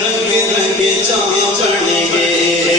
رنگ رنگ جام بن گئے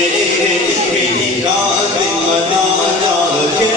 رات منایا کے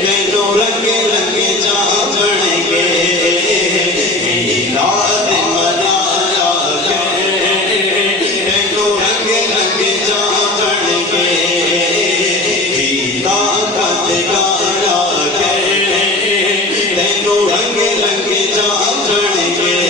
تینوں رنگ رنگ جام بن گئے رات منایا کے تینوں رنگ رنگ جام بن گئے طاقت گایا کے تینوں رنگ رنگ جام بن گئے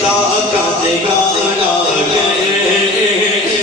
طاقت گایا کے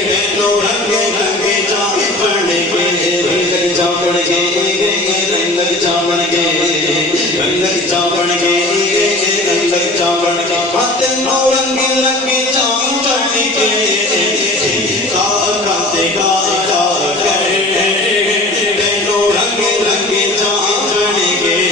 تینوں رنگ رنگ جام بن گئے جام بن گئے رنگ جام بن گئے رنگ جام بن گئے رنگ جام بن گئے تینوں رنگ رنگ جام بن گئے طاقت گایا کے تینوں رنگ رنگ جام بن گئے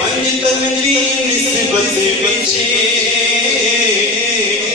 پنجتن دی نسبت پیچھے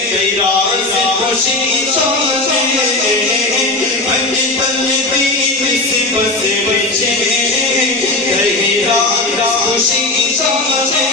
کئی راز خوشی چاہتے پنجتن دی نسبت پیچھے کئی راز خوشی چاہتے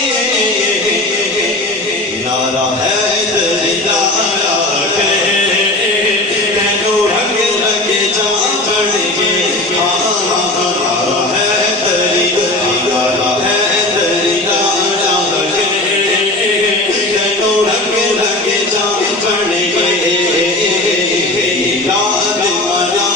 نعرہ حیدر لایا کے تینوں رنگ رنگ جام بن گئے نعرہ حیدر لایا کے تینوں رنگ رنگ جام بن گئے یاد منایا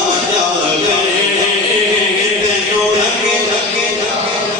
کے تینوں رنگ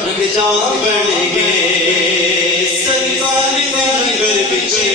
رنگ جام بن گئے سرکار دے لنگر پیچھے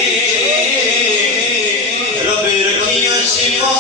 رب رکھیاں شفا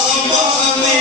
میں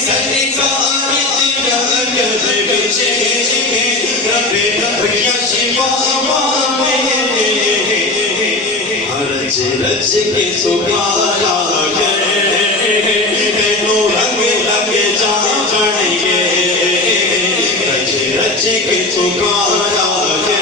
سرکار دے لنگر پیچھے رب رکھیاں شفا میں رج رج کے سکھایا کے تینوں رنگ رنگ جام بن گئے رج رج کے سکھایا کے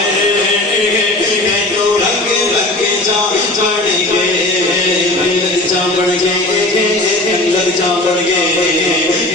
تینوں رنگ رنگ جام بن گئے رنگ جام بن گئے رنگ جام بن گئے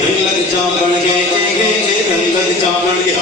رنگ جام بن گئے رنگ جام بن گئے تینوں رنگ رنگ جام بن گئے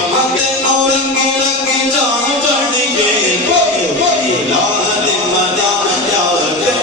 یاد منایا کے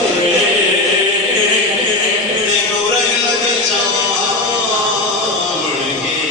تینوں رنگ جام بن گئے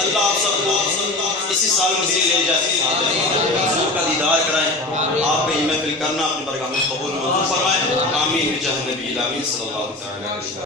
اللہ آپ سب کو اسی سال میں لے جائے حضور کا دیدار کرائیں آپ پہ یہ محفل کرنا اپنی برگاہ میں قبول منظور فرمائیں آمین بجاہ نبی الامین صلی اللہ علیہ وسلم